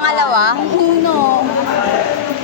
pangalawa? Uno.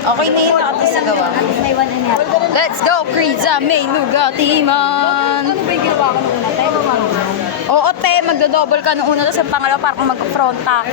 Okay na yun, nakapis na gawa. May 1.5. Let's go, Kriza! May Lugati man! Ano ba yung ginawa ko nung una? Tayo ba marunong? Oo, te, magdo-double ka nung una, tapos sa pangalawa, parang mag-fronta.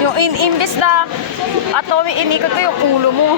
Yung imbis na, ato, inikot ko yung ulo mo.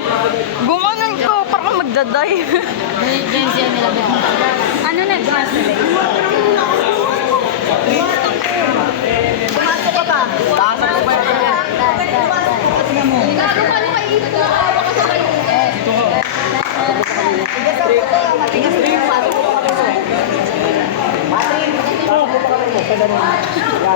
Gumanon ko, parang magdaday. Ano na? Pumasok ka ba? Pasok ko ba yun?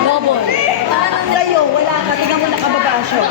Double. Sa'yo, wala ka. Tingnan mo nakababa siya.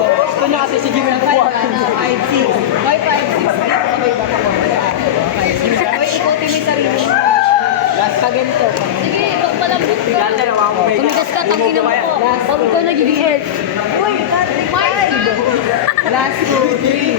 Gusto niya kasi si Jimmy na kuha. 5-6. Why 5-6? Why ikotin mo yung sarili mo? Last ka ganito. Sige, pag malambot ka. Dante, nawakan mo Tumigas ka, tangkinan mo ko. Pag ka nag-ibig. Uy, Patrick, 5. Last 2, 3.